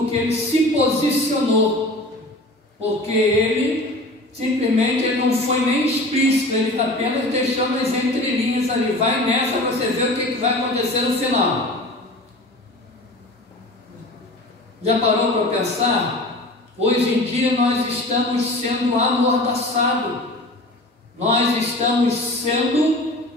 porque ele se posicionou, porque ele simplesmente ele não foi nem explícito, ele apenas deixou nas entrelinhas ali, vai nessa, você vê o que vai acontecer no final. Já parou para pensar? Hoje em dia nós estamos sendo amordaçados, nós estamos sendo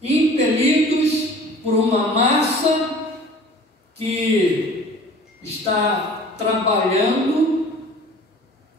impelidos por uma massa que está trabalhando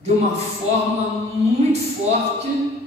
de uma forma muito forte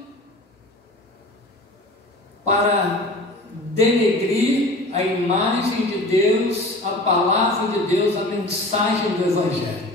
para denegrir a imagem de Deus, a palavra de Deus, a mensagem do Evangelho.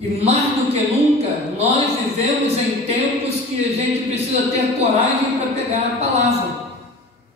E mais do que nunca, nós vivemos em tempos que a gente precisa ter coragem para pegar a palavra.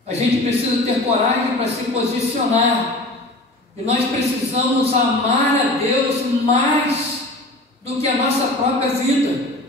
A gente precisa ter coragem para se posicionar. E nós precisamos amar a Deus mais do que a nossa própria vida.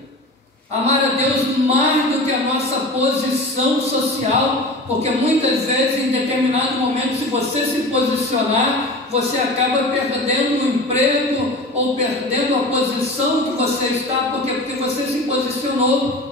Amar a Deus mais do que a nossa posição social, porque muitas vezes, em determinado momento, se você se posicionar, você acaba perdendo o emprego ou perdendo a posição que você está, porque você se posicionou.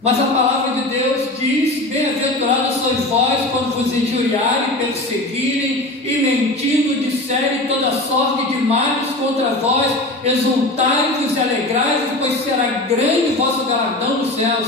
Mas a palavra de Deus diz: bem-aventurados sois vós quando vos injuriarem, perseguirem e mentindo disserem toda sorte de males contra vós, exultai-vos e alegrai-vos, pois será grande o vosso galardão nos céus,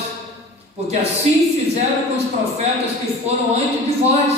porque assim fizeram com os profetas que foram antes de vós.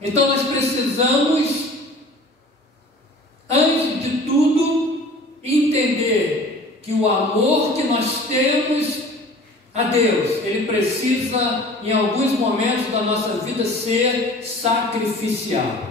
Então nós precisamos, antes de tudo, entender que o amor que nós temos a Deus, ele precisa, em alguns momentos da nossa vida, ser sacrificial.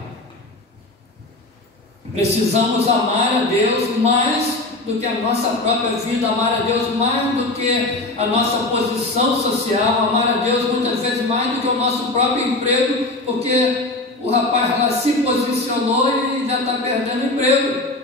Precisamos amar a Deus mais do que a nossa própria vida, amar a Deus mais do que a nossa posição social, amar a Deus muitas vezes mais do que o nosso próprio emprego, porque o rapaz lá se posicionou e já está perdendo emprego,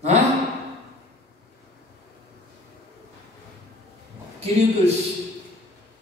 não é? Queridos,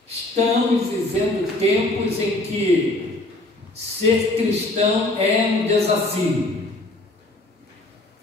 estamos vivendo tempos em que ser cristão é um desafio.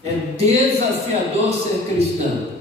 É desafiador ser cristão.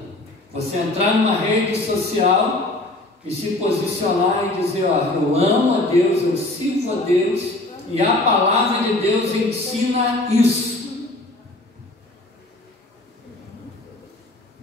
Você entrar numa rede social e se posicionar e dizer: ó, eu amo a Deus, eu sirvo a Deus, e a palavra de Deus ensina isso.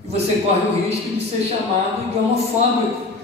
E você corre o risco de ser chamado de homofóbico.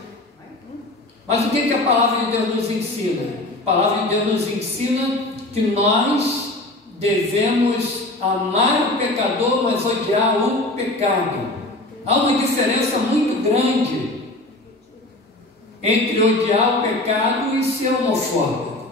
Mas o que a palavra de Deus nos ensina? A palavra de Deus nos ensina que nós devemos amar o pecador, mas odiar o pecado. Há uma diferença muito grande entre odiar o pecado e ser homofóbico.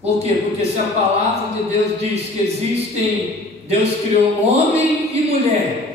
Por quê? Porque se a palavra de Deus diz que existem, Deus criou homem e mulher,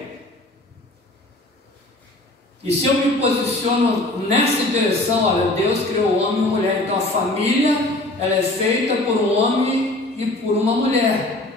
e se eu me posiciono nessa direção, olha, Deus criou homem e mulher, então a família, ela é feita por um homem e por uma mulher.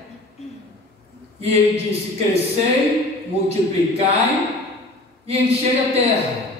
E ele disse: crescei, multiplicai e enchei a terra.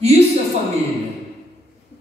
Isso é família.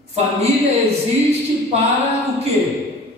Família existe para o quê?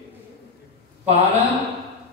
Para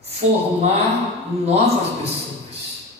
formar novas pessoas,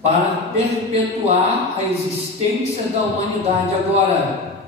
para perpetuar a existência da humanidade. Agora,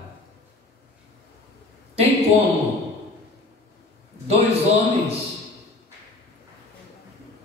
tem como dois homens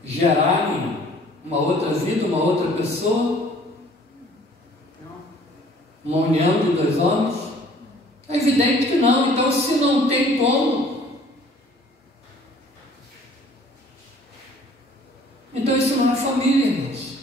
gerarem uma outra vida, uma outra pessoa? Uma união de dois homens? É evidente que não. Então, se não tem como, então isso não é família, irmãos.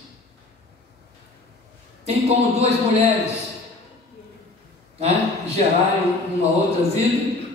Tem como duas mulheres, né, gerarem uma outra vida?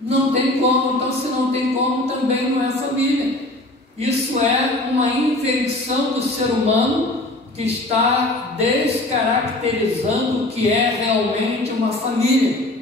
Não tem como. Então, se não tem como, também não é família. Isso é uma invenção do ser humano que está descaracterizando o que é realmente uma família.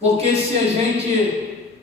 Porque se a gente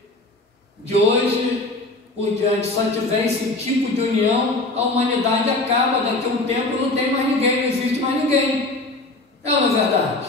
de hoje por diante só tiver esse tipo de união, a humanidade acaba. Daqui a um tempo não tem mais ninguém, não existe mais ninguém. É uma verdade.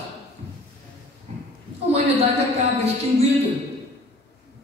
A humanidade acaba, extinguida.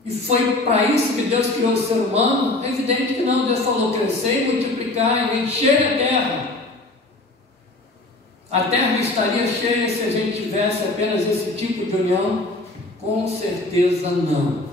E foi para isso que Deus criou o ser humano? É evidente que não. Deus falou: crescer, multiplicar, encher a terra. A terra estaria cheia se a gente tivesse apenas esse tipo de união? Com certeza não.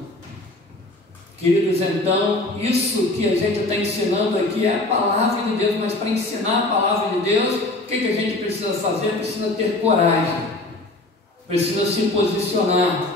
Queridos, então, isso que a gente está ensinando aqui é a palavra de Deus, mas para ensinar a palavra de Deus, o que a gente precisa fazer? Precisa ter coragem, precisa se posicionar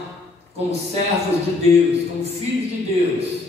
como servos de Deus, como filhos de Deus.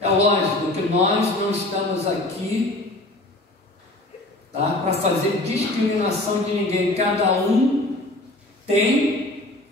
É lógico que nós não estamos aqui, tá, para fazer discriminação de ninguém. Cada um tem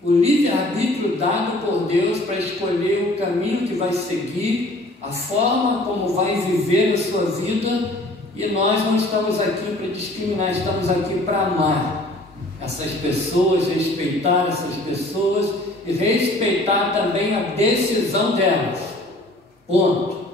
o livre-arbítrio dado por Deus para escolher o caminho que vai seguir, a forma como vai viver a sua vida, e nós não estamos aqui para discriminar, estamos aqui para amar essas pessoas, respeitar essas pessoas e respeitar também a decisão delas. Ponto.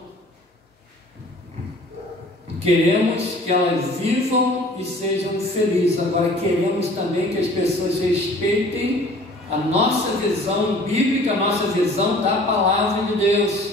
Queremos que elas vivam e sejam felizes. Agora queremos também que as pessoas respeitem a nossa visão bíblica, a nossa visão da palavra de Deus.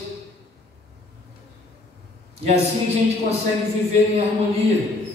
E assim a gente consegue viver em harmonia.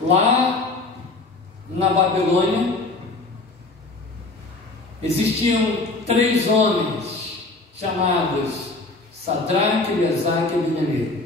Lá na Babilônia existiam 3 homens chamados Sadraque, Mesaque e Abednego.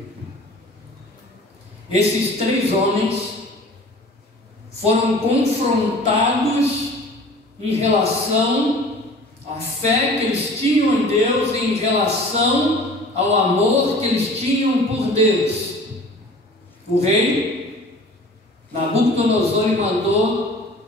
Esses 3 homens foram confrontados em relação à fé que eles tinham em Deus, em relação ao amor que eles tinham por Deus. O rei Nabucodonosor mandou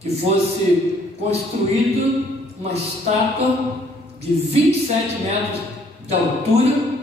que fosse construído uma estátua de 27 metros de altura.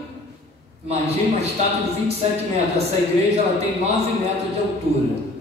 Imagine uma estátua de 27 metros. Essa igreja ela tem 9 metros de altura.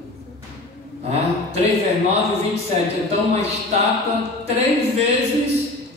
3 vezes 9, 27. Então uma estátua 3 vezes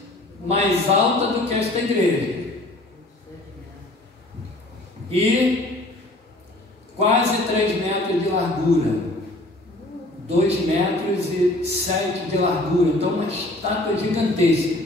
mais alta do que esta igreja. E quase 3 metros de largura. 2 metros e 7 de largura. Então uma estátua gigantesca.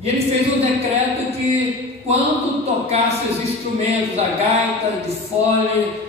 E ele fez um decreto que quando tocasse os instrumentos, a gaita de fole,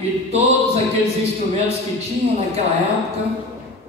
e todos aqueles instrumentos que tinham naquela época,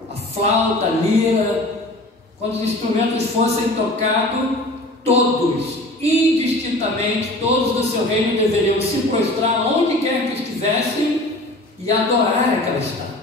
a flauta, a lira, quando os instrumentos fossem tocados, todos, indistintamente, todos do seu reino deveriam se prostrar onde quer que estivessem e adorar aquela estátua.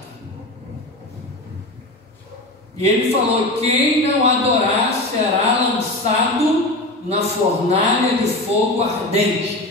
E ele falou: quem não adorar será lançado na fornalha de fogo ardente.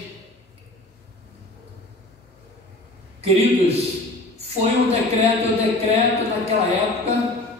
Queridos, foi um decreto, e o decreto naquela época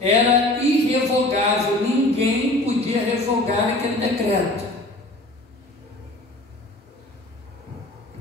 era irrevogável, ninguém podia revogar aquele decreto.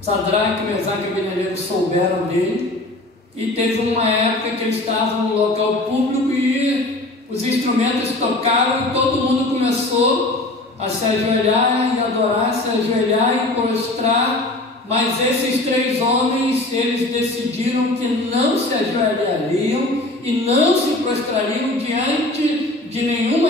Sadraque, Mesaque e Abednego souberam dele, e teve uma época que eles estavam no local público e os instrumentos tocaram e todo mundo começou a se ajoelhar e adorar, se ajoelhar e prostrar. Mas esses 3 homens, eles decidiram que não se ajoelhariam e não se prostrariam diante de nenhuma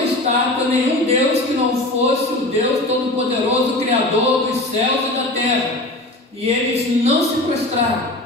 estátua, nenhum Deus que não fosse o Deus Todo-Poderoso, Criador dos céus e da terra. E eles não se prostraram.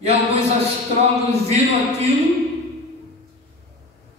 E alguns astrólogos viram aquilo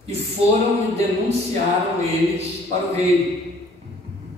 e foram e denunciaram eles para o rei.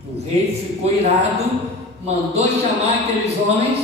O rei ficou irado, mandou chamar aqueles homens,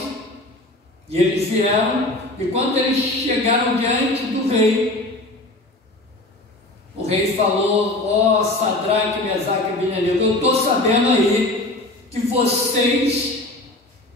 e eles vieram, e quando eles chegaram diante do rei, o rei falou: ó Sadraque, Mesaque e Abednego, eu estou sabendo aí que vocês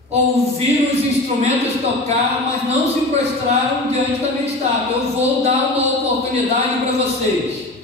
ouviram os instrumentos tocar, mas não se prostraram diante da minha estátua. Eu vou dar uma oportunidade para vocês,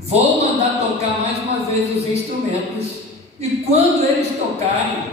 vou mandar tocar mais uma vez os instrumentos, e quando eles tocarem,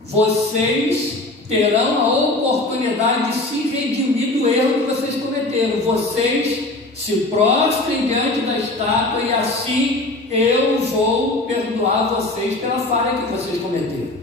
vocês terão a oportunidade de se redimir do erro que vocês cometeram. Vocês se prostrem diante da estátua e assim eu vou perdoar vocês pela falha que vocês cometeram.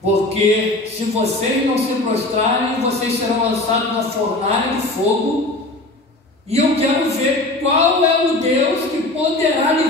Porque se vocês não se prostrarem, vocês serão lançados na fornalha de fogo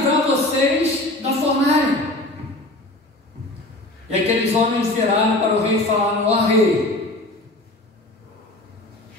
livrar vocês da fornalha. E aqueles homens viraram para o rei e falaram: ó rei,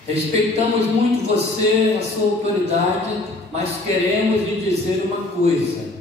respeitamos muito você, a sua autoridade, mas queremos lhe dizer uma coisa: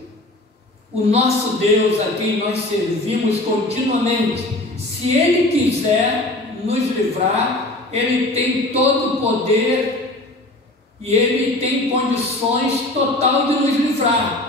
o nosso Deus, a quem nós servimos continuamente, se Ele quiser nos livrar, Ele tem todo o poder e Ele tem condições total de nos livrar.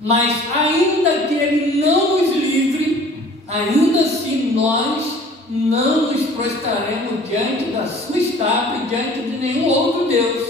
Mas ainda que Ele não nos livre, ainda assim nós não nos prostraremos diante da sua estátua e diante de nenhum outro Deus.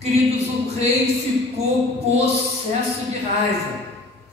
Queridos, o rei ficou possesso de raiva.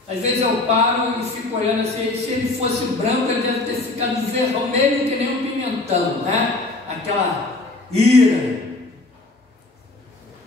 Às vezes eu paro e fico olhando assim, se ele fosse branco, ele deve ter ficado vermelho que nem um pimentão, né? Aquela ira.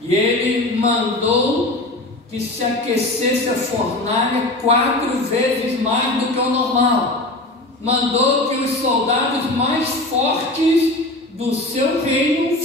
E ele mandou que se aquecesse a fornalha 4 vezes mais do que o normal. Mandou que os soldados mais fortes do seu reino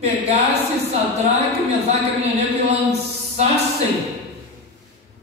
pegassem Sadraque, Mesaque e Abednego e lançassem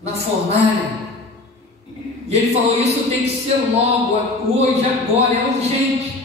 na fornalha. E ele falou: isso tem que ser logo, hoje, agora, é urgente.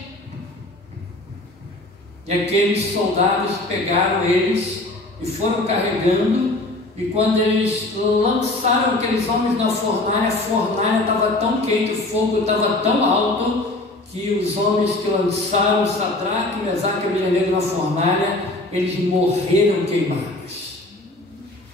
E aqueles soldados pegaram eles e foram carregando, e quando eles lançaram aqueles homens na fornalha, a fornalha estava tão quente, o fogo estava tão alto, que os homens que lançaram Sadraque, Mesaque e Abednego na fornalha, eles morreram queimados,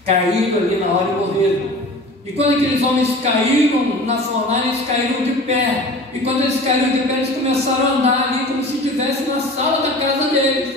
caíram ali na hora e morreram. E quando aqueles homens caíram na fornalha, eles caíram de pé, e quando eles caíram de pé, eles começaram a andar ali como se estivessem na sala da casa deles.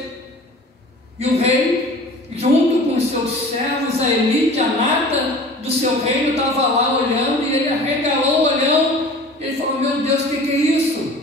E o rei, junto com os seus servos, a elite, a nata do seu reino, estava lá olhando, e ele arregalou o olhão, e ele falou: meu Deus, o que é isso?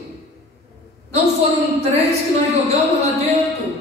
Não foram 3 que nós jogamos lá dentro?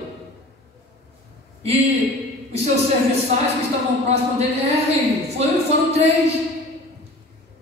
E os seus serviçais que estavam próximos dele: rei, foram 3.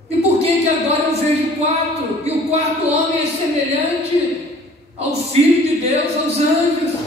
E por que agora eu vejo 4? E o 4º homem é semelhante ao Filho de Deus, aos anjos.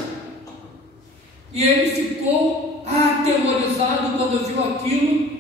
E ele ficou atemorizado quando viu aquilo.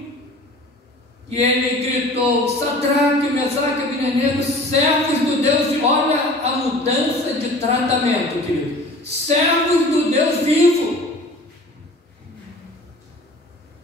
E ele gritou: Sadraque, Mesaque e Abednego, servos do Deus vivo. Olha a mudança de tratamento, querido. Servos do Deus vivo,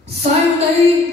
saiam daí.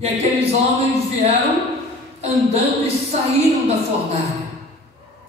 E aqueles homens vieram andando e saíram da fornalha.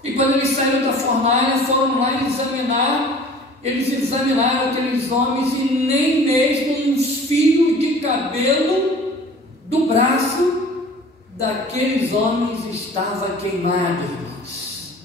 E quando eles saíram da fornalha, foram lá examinar. Eles examinaram aqueles homens e nem mesmo um fio de cabelo do braço daqueles homens estava queimado, irmãos.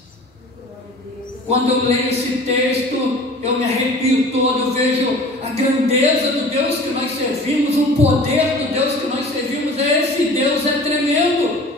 Quando eu leio esse texto, eu me arrepio todo, eu vejo a grandeza do Deus que nós servimos, o poder do Deus que nós servimos. Esse Deus é tremendo.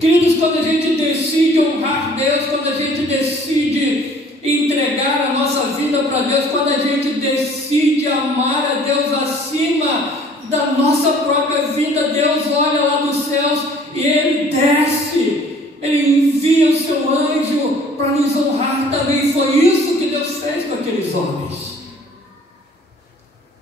Queridos, quando a gente decide honrar Deus, quando a gente decide entregar a nossa vida para Deus, quando a gente decide amar a Deus acima da nossa própria vida, Deus olha lá dos céus e Ele desce, Ele envia o seu anjo para nos honrar também. Foi isso que Deus fez com aqueles homens.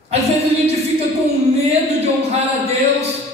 Às vezes a gente fica com medo de honrar a Deus,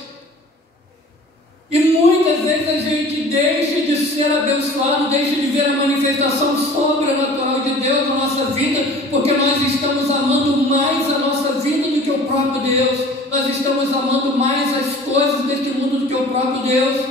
e muitas vezes a gente deixa de ser abençoado, deixa de ver a manifestação sobrenatural de Deus na nossa vida, porque nós estamos amando mais a nossa vida do que o próprio Deus. Nós estamos amando mais as coisas deste mundo do que o próprio Deus,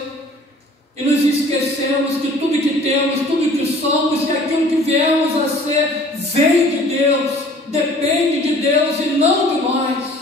e nos esquecemos que tudo que temos, tudo que somos e aquilo que viemos a ser vem de Deus, depende de Deus e não de nós.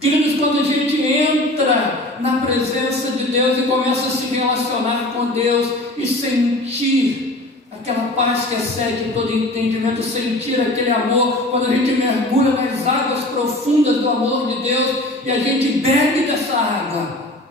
Queridos, quando a gente entra na presença de Deus e começa a se relacionar com Deus e sentir aquela paz que excede todo entendimento, sentir aquele amor, quando a gente mergulha nas águas profundas do amor de Deus e a gente bebe dessa água,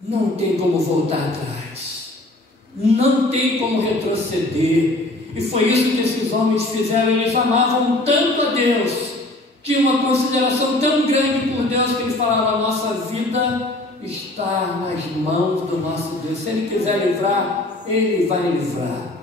não tem como voltar atrás, não tem como retroceder. E foi isso que esses homens fizeram. Eles amavam tanto a Deus, tinham uma consideração tão grande por Deus, que eles falaram: a nossa vida está nas mãos do nosso Deus, se Ele quiser livrar, Ele vai livrar.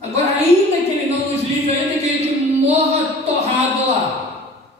Agora, ainda que Ele não nos livre, ainda que a gente morra torrado lá,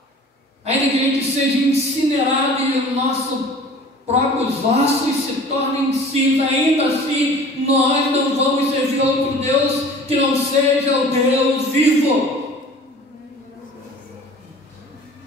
nossos próprios ossos se tornem cinza, ainda assim nós não vamos servir outro Deus que não seja o Deus vivo.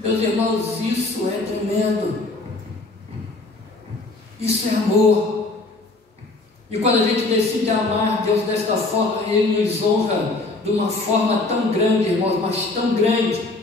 Meus irmãos, isso é tremendo. Isso é amor. E quando a gente decide amar Deus desta forma, Ele nos honra de uma forma tão grande, irmãos, mas tão grande.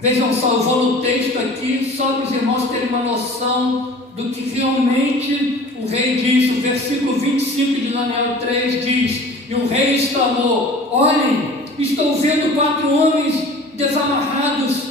Vejam só, eu vou no texto aqui, só para os irmãos terem uma noção do que realmente o rei diz. O versículo 25 de Daniel 3 diz: e o rei exclamou: olhem, estou vendo 4 homens desamarrados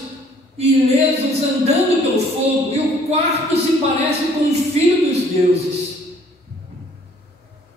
e ilesos andando pelo fogo, e o quarto se parece com o filho dos deuses.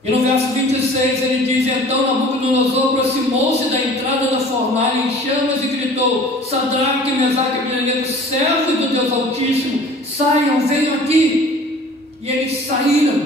E no verso 26 ele diz: então Nabucodonosor aproximou-se da entrada da fornalha em chamas e gritou: Sadraque, Mesaque e Abednego, servos do Deus Altíssimo, saiam, venham aqui. E eles saíram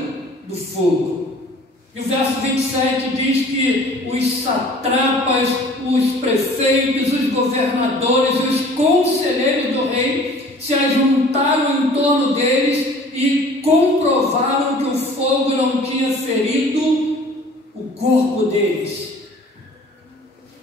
do fogo. E o verso 27 diz que os satrapas, os prefeitos, os governadores, os conselheiros do rei se ajuntaram em torno deles e comprovaram que o fogo não tinha ferido o corpo deles.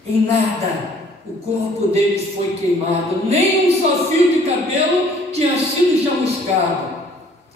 Em nada o corpo deles foi queimado, nem um só fio de cabelo tinha sido chamuscado.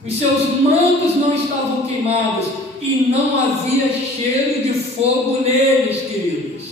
Os seus mantos não estavam queimados e não havia cheiro de fogo neles, queridos.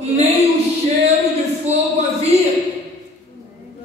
Nem o cheiro de fogo havia.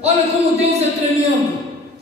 Olha como Deus é tremendo.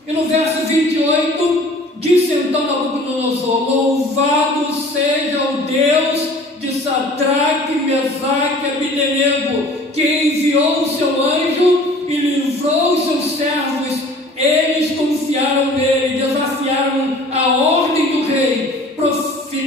E no verso 28, disse então Nabucodonosor: louvado seja o Deus de Sadraque, Mesaque e Abednego, que enviou o seu anjo e livrou os seus servos. Eles confiaram nele, desafiaram a ordem do rei,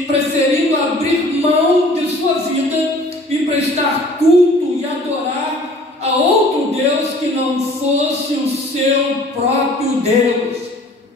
preferindo abrir mão de sua vida e prestar culto e adorar a outro Deus que não fosse o seu próprio Deus.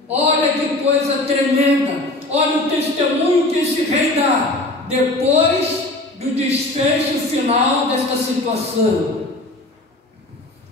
Olha que coisa tremenda. Olha o testemunho que esse rei dá depois do desfecho final desta situação.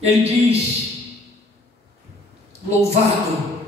Ele diz: louvado,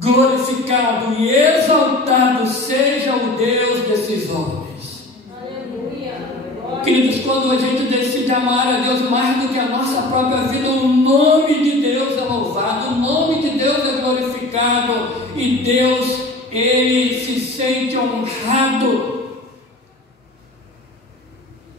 glorificado e exaltado seja o Deus desses homens. Aleluia. Queridos, quando a gente decide amar a Deus mais do que a nossa própria vida, o nome de Deus é louvado, o nome de Deus é glorificado, e Deus, Ele se sente honrado,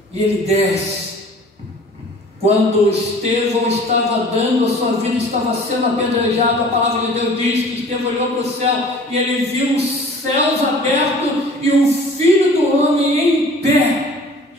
e Ele desce. Quando Estevão estava dando a sua vida, estava sendo apedrejado, a palavra de Deus diz que Estevão olhou para o céu e ele viu os céus abertos e o Filho do Homem em pé.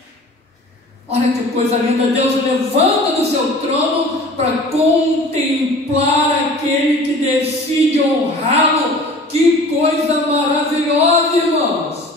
Olha que coisa linda. Deus levanta do seu trono para contemplar aquele que decide honrá-lo. Que coisa maravilhosa, irmãos.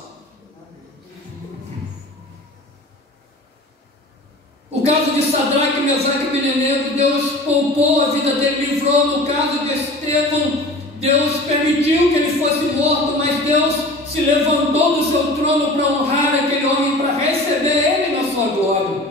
O caso de Sadraque, Mesaque e Abednego, Deus poupou a vida dele, livrou. No caso de Estevão, Deus permitiu que ele fosse morto, mas Deus se levantou do seu trono para honrar aquele homem, para receber ele na sua glória.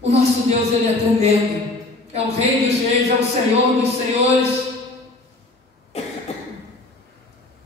O nosso Deus, Ele é tremendo, é o Rei dos Reis, é o Senhor dos Senhores.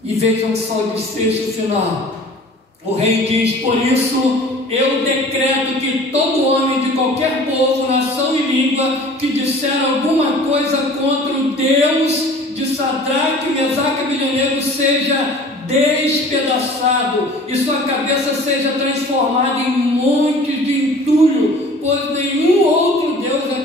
E vejam só o desfecho final. O rei diz: por isso eu decreto que todo homem de qualquer povo, nação e língua que disser alguma coisa contra o Deus de Sadraque, Mesaque e Abednego seja despedaçado e sua cabeça seja transformada em montes de entulho, pois nenhum outro Deus é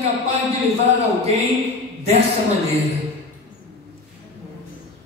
capaz de livrar alguém dessa maneira.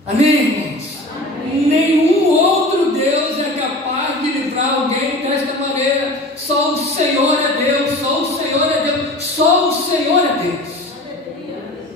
Amém, irmãos? Amém. Nenhum outro Deus é capaz de livrar alguém desta maneira. Só o Senhor é Deus, só o Senhor é Deus, só o Senhor é Deus.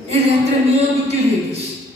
Ele é tremendo, queridos.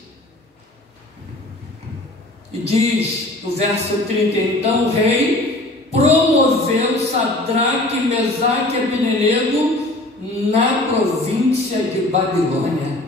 E diz no verso 30: então o rei promoveu Sadraque, Mesaque e Abednego na província de Babilônia.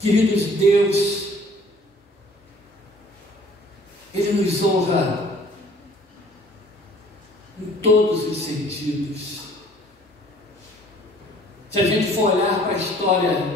Queridos, Deus, Ele nos honra em todos os sentidos. Se a gente for olhar para a história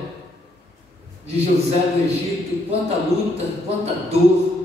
de José do Egito, quanta luta, quanta dor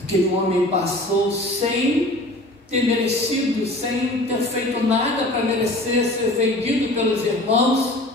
aquele homem passou sem ter merecido, sem ter feito nada para merecer ser vendido pelos irmãos.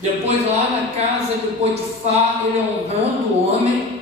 Depois lá na casa de Potifar, ele honrando o homem,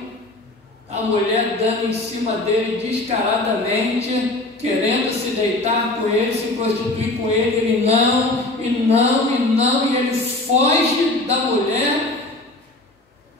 a mulher dando em cima dele descaradamente, querendo se deitar com ele, se prostituir com ele, ele não, e ele foge da mulher,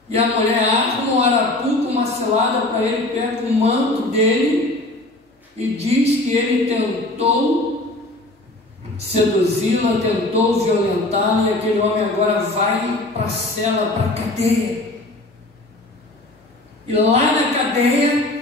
e a mulher arma um arapuca, uma cilada para ele, pega o manto dele, e diz que ele tentou seduzi-la, tentou violentá-la, e aquele homem agora vai para a cela, para a cadeia. E lá na cadeia,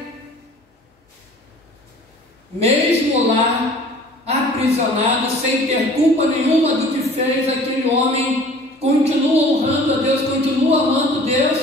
mesmo lá, aprisionado, sem ter culpa nenhuma do que fez, aquele homem continua honrando a Deus, continua amando Deus,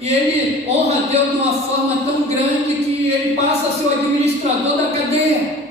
e ele honra a Deus de uma forma tão grande que ele passa a ser o administrador da cadeia.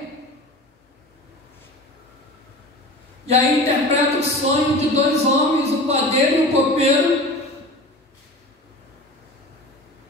E aí interpreta o sonho de dois homens, o padeiro e o copeiro.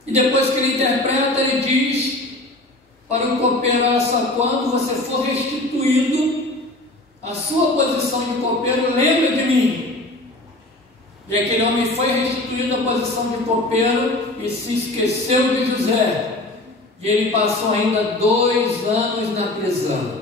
E depois que ele interpreta, ele diz para o copeiro: olha só, quando você for restituído a sua posição de copeiro, lembra de mim. E aquele homem foi restituído à posição de copeiro e se esqueceu de José. E ele passou ainda 2 anos na prisão.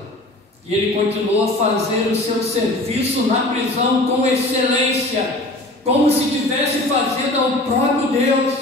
E ele continuou a fazer o seu serviço na prisão com excelência, como se estivesse fazendo ao próprio Deus.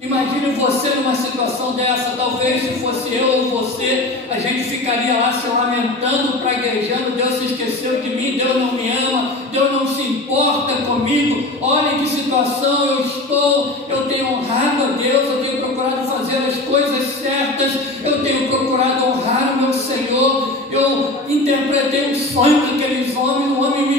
Imagine você numa situação dessa. Talvez se fosse eu ou você, a gente ficaria lá se lamentando, praguejando: Deus se esqueceu de mim, Deus não me ama, Deus não se importa comigo, olha em que situação eu estou. Eu tenho honrado a Deus, eu tenho procurado fazer as coisas certas, eu tenho procurado honrar o meu Senhor, eu interpretei o sonho daqueles homens, o homem me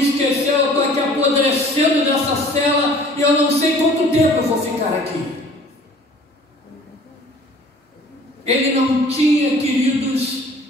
esqueceu, eu estou aqui apodrecendo nessa cela e eu não sei quanto tempo eu vou ficar aqui. Ele não tinha, queridos,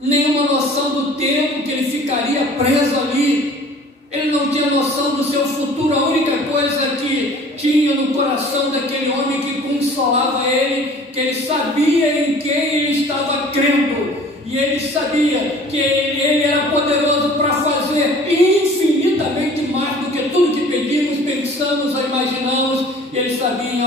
nenhuma noção do tempo que ele ficaria preso ali. Ele não tinha noção do seu futuro. A única coisa que tinha no coração daquele homem que consolava ele, que ele sabia em quem ele estava crendo, e ele sabia que ele era poderoso para fazer infinitamente mais do que tudo que pedimos, pensamos ou imaginamos. E ele sabia: em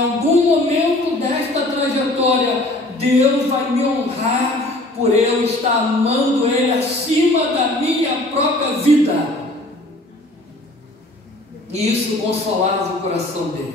algum momento desta trajetória, Deus vai me honrar por eu estar amando Ele acima da minha própria vida. E isso consolava o coração dele,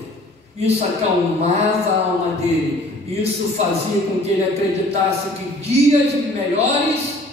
isso acalmava a alma dele, isso fazia com que ele acreditasse que dias melhores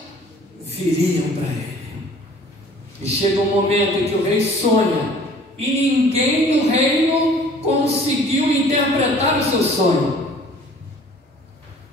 viriam para ele. E chega um momento em que o rei sonha, e ninguém no reino conseguiu interpretar o seu sonho.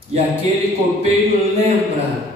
E aquele copeiro lembra: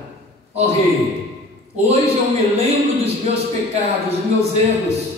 ó rei, hoje eu me lembro dos meus pecados, dos meus erros.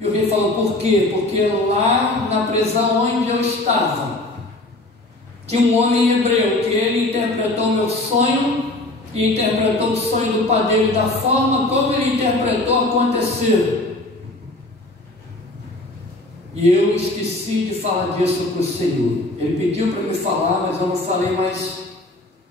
E o rei falou: por quê? Porque lá na prisão onde eu estava, tinha um homem hebreu que ele interpretou meu sonho e interpretou o sonho do padeiro, da forma como ele interpretou aconteceu. E eu esqueci de falar disso para o Senhor. Ele pediu para me falar, mas eu não falei mais.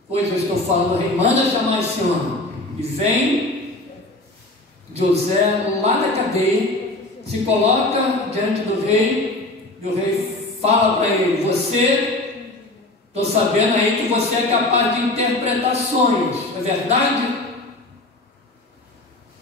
Hoje eu estou falando: rei, manda chamar esse homem. E vem José lá na cadeia, se coloca diante do rei, e o rei fala para ele: você, estou sabendo aí que você é capaz de interpretar sonhos, é verdade?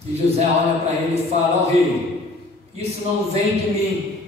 E José olha para ele e fala: ó rei, isso não vem de mim.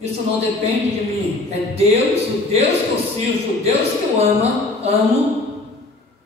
Isso não depende de mim, é Deus, o Deus que eu sirvo, o Deus que eu amo,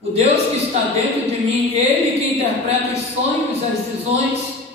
o Deus que está dentro de mim, Ele que interpreta os sonhos, as visões,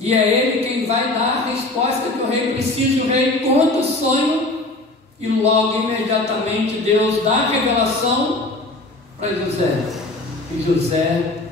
e é Ele quem vai dar a resposta que o rei precisa. O rei conta o sonho, e logo, imediatamente, Deus dá a revelação para José, e José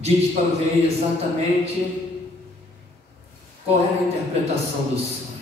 diz para o rei exatamente qual era a interpretação do sonho.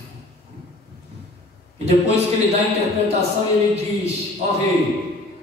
E depois que ele dá a interpretação, ele diz: ó rei,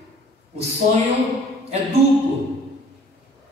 o sonho é duplo.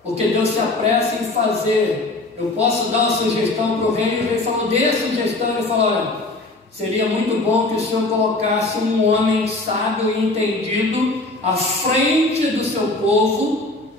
porque Deus se apressa em fazer. Eu posso dar uma sugestão para o rei, e o rei falou, dê a sugestão, ele falou, olha, seria muito bom que o senhor colocasse um homem sábio e entendido à frente do seu povo,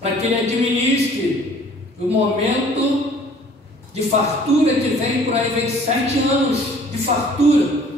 para que ele administre o momento de fartura que vem por aí, vem 7 anos de fartura,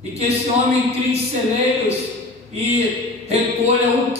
e que esse homem crie celeiros e recolha a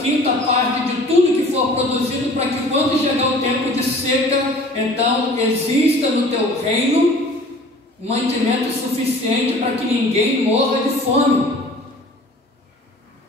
quinta parte de tudo que for produzido, para que quando chegar o tempo de seca, então exista no teu reino mantimento suficiente para que ninguém morra de fome.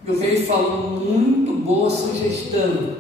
E o rei falou, muito boa sugestão.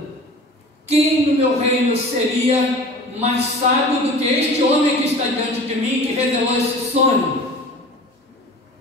Quem no meu reino seria mais sábio do que este homem que está diante de mim, que revelou esse sonho?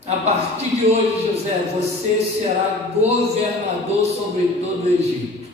A partir de hoje, José, você será governador sobre todo o Egito.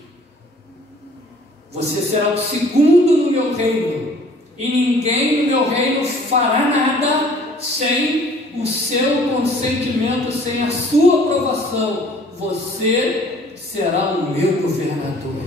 Você será o segundo no meu reino, e ninguém no meu reino fará nada sem o seu consentimento, sem a sua aprovação. Você será o meu governador.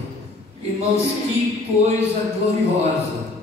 Irmãos, que coisa gloriosa!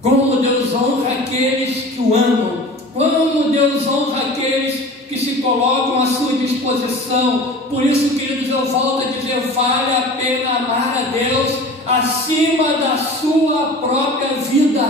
Como Deus honra aqueles que o amam, como Deus honra aqueles que se colocam à sua disposição. Por isso, queridos, eu volto a dizer, vale a pena amar a Deus acima da sua própria vida.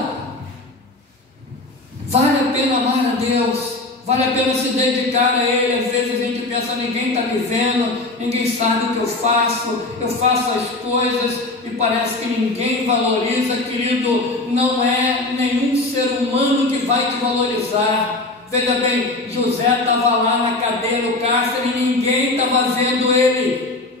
Vale a pena amar a Deus, vale a pena se dedicar a Ele. Às vezes a gente pensa, ninguém está me vendo, ninguém sabe o que eu faço as coisas e parece que ninguém valoriza. Querido, não é nenhum ser humano que vai te valorizar. Veja bem, José estava lá na cadeia, no cárcere, e ninguém estava vendo ele.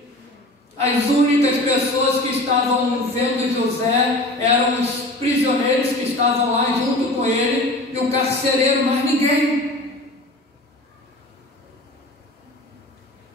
As únicas pessoas que estavam vendo José eram os prisioneiros que estavam lá junto com ele e o carcereiro, mais ninguém.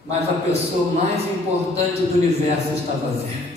Mas a pessoa mais importante do universo estava vendo.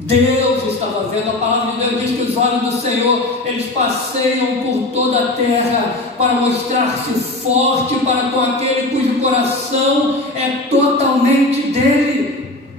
Deus estava vendo. A palavra de Deus diz que os olhos do Senhor, eles passeiam por toda a terra para mostrar-se forte para com aquele cujo coração é totalmente dele.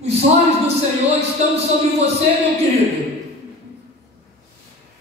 Os olhos do Senhor estão sobre você, meu querido.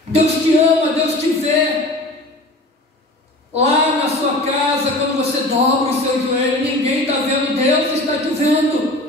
Deus te ama, Deus te vê. Lá na sua casa, quando você dobra o seu joelho, ninguém está vendo, Deus está te vendo.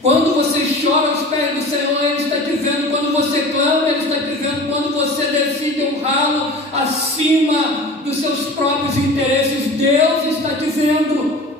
Quando você chora aos pés do Senhor, Ele está te vendo. Quando você clama, Ele está te vendo. Quando você decide honrá-lo acima dos seus próprios interesses, Deus está te vendo.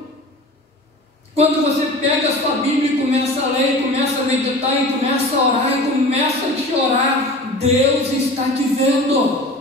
Quando você pega a sua Bíblia e começa a ler, e começa a meditar, e começa a orar, e começa a chorar, Deus está te vendo.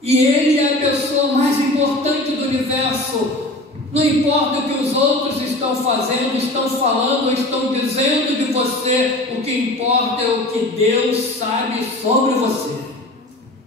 E Ele é a pessoa mais importante do universo. Não importa o que os outros estão fazendo, estão falando, ou estão dizendo de você, o que importa é o que Deus sabe sobre você.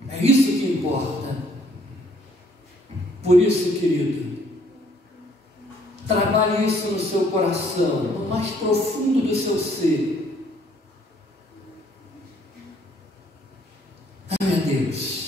É isso que importa. Por isso, querido, trabalhe isso no seu coração, no mais profundo do seu ser. Ame a Deus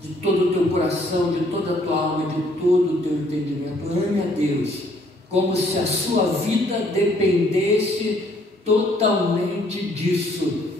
de todo o teu coração, de toda a tua alma, de todo o teu entendimento. Ame a Deus como se a sua vida dependesse totalmente disso.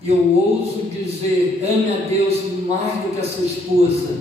E eu ouso dizer, ame a Deus mais do que a sua esposa,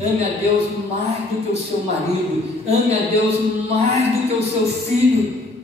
ame a Deus mais do que o seu marido, ame a Deus mais do que o seu filho,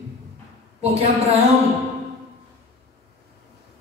porque Abraão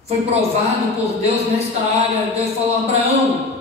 foi provado por Deus nesta área. Deus falou, Abraão,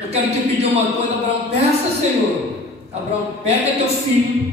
eu quero te pedir uma coisa. Abraão, peça, Senhor. Abraão, pega teu filho,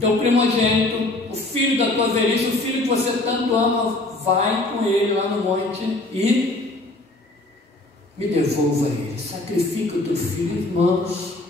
teu primogênito, o filho da tua velhice, o filho que você tanto ama, vai com ele lá no monte e me devolva ele. Sacrifica o teu filho. Irmãos,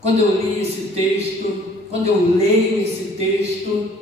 quando eu li esse texto, quando eu leio esse texto,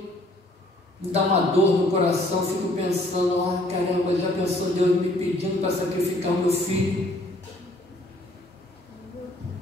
me dá uma dor no coração. Fico pensando, caramba, já pensou Deus me pedindo para sacrificar o meu filho?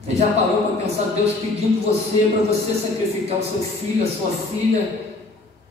Você já parou para pensar Deus pedindo você, para você sacrificar o seu filho, a sua filha,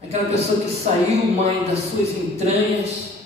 aquela pessoa que saiu, mãe, das suas entranhas,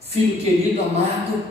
filho querido, amado?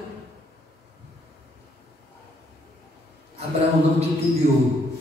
Abraão não titubeou.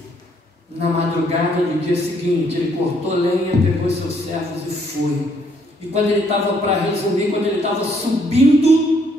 Na madrugada do dia seguinte, ele cortou lenha, pegou seus servos e foi. E quando ele estava, para resumir, quando ele estava subindo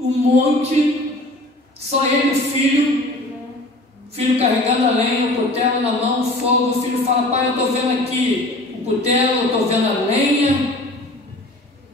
o monte, só ele, o filho carregando a lenha, o cutelo na mão, o fogo, o filho fala: pai, eu estou vendo aqui o cutelo, eu estou vendo a lenha,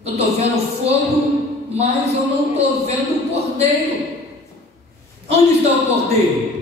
eu estou vendo o fogo, mas eu não estou vendo o cordeiro. Onde está o cordeiro?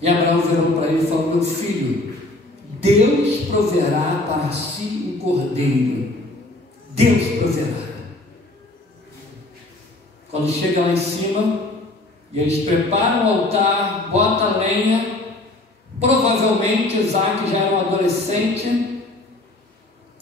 E Abraão virou para ele e falou: meu filho, Deus proverá para si um cordeiro. Deus proverá. Quando chega lá em cima, e eles preparam o altar, botam a lenha, provavelmente Isaac já era um adolescente.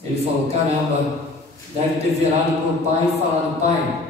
Ele falou: caramba, deve ter virado para o pai e falado: pai,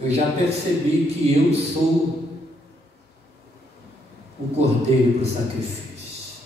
eu já percebi que eu sou o cordeiro para o sacrifício.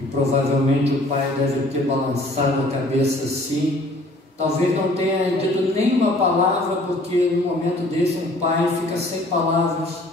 E provavelmente o pai deve ter balançado a cabeça assim, talvez não tenha dito nenhuma palavra, porque no momento desse um pai fica sem palavras.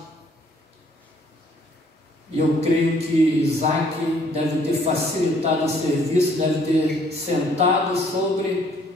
E eu creio que Isaac deve ter facilitado o serviço, deve ter sentado sobre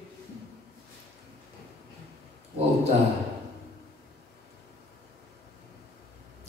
o altar.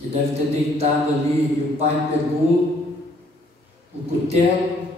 E deve ter deitado ali, e o pai pegou o cutelo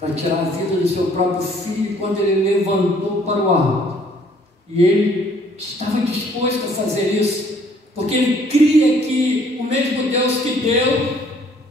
para tirar a vida do seu próprio filho, quando ele levantou para o alto. E ele estava disposto a fazer isso, porque ele cria que o mesmo Deus que deu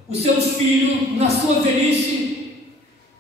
o seu filho na sua velhice,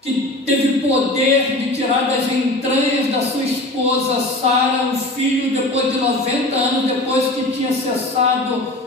que teve poder de tirar das entranhas da sua esposa Sara um filho depois de 90 anos, depois que tinha cessado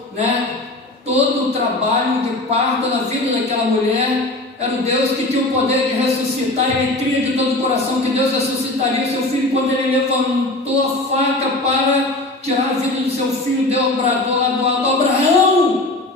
todo o trabalho de parto na vida daquela mulher, era o Deus que tinha o poder de ressuscitar. Ele cria de todo o coração que Deus ressuscitaria seu filho. Quando ele levantou a faca para tirar a vida do seu filho, Deus bradou lá do alto: Abraão,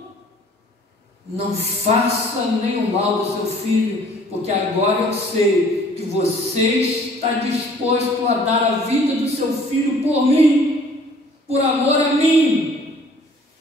não faça nenhum mal do seu filho, porque agora eu sei que você está disposto a dar a vida do seu filho por mim, por amor a mim,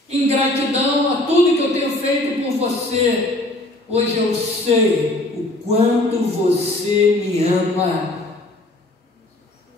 em gratidão a tudo que eu tenho feito por você. Hoje eu sei o quanto você me ama,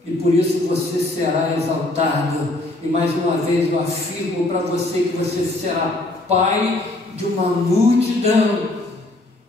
e por isso você será exaltado. E mais uma vez eu afirmo para você que você será pai de uma multidão,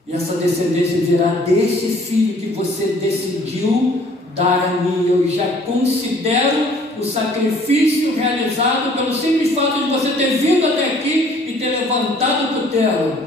e essa descendência virá desse filho que você decidiu dar a mim. Eu já considero o sacrifício realizado pelo simples fato de você ter vindo até aqui e ter levantado o cutelo.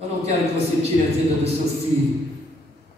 Eu não quero que você tire a vida do seu filho,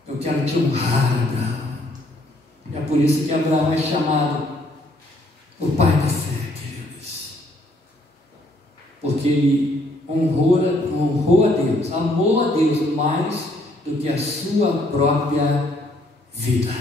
eu quero te honrar, Abraão. E é por isso que Abraão é chamado o pai da fé, queridos, porque ele honrou a Deus, amou a Deus mais do que a sua própria vida.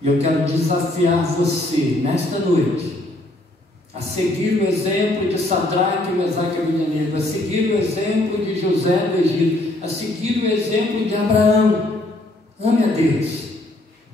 E eu quero desafiar você nesta noite a seguir o exemplo de Sadraque, Mesaque e Abednego, a seguir o exemplo de José do Egito, a seguir o exemplo de Abraão. Ame a Deus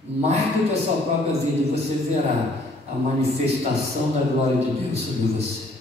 mais do que a sua própria vida, e você verá a manifestação da glória de Deus sobre você.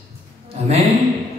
Amém?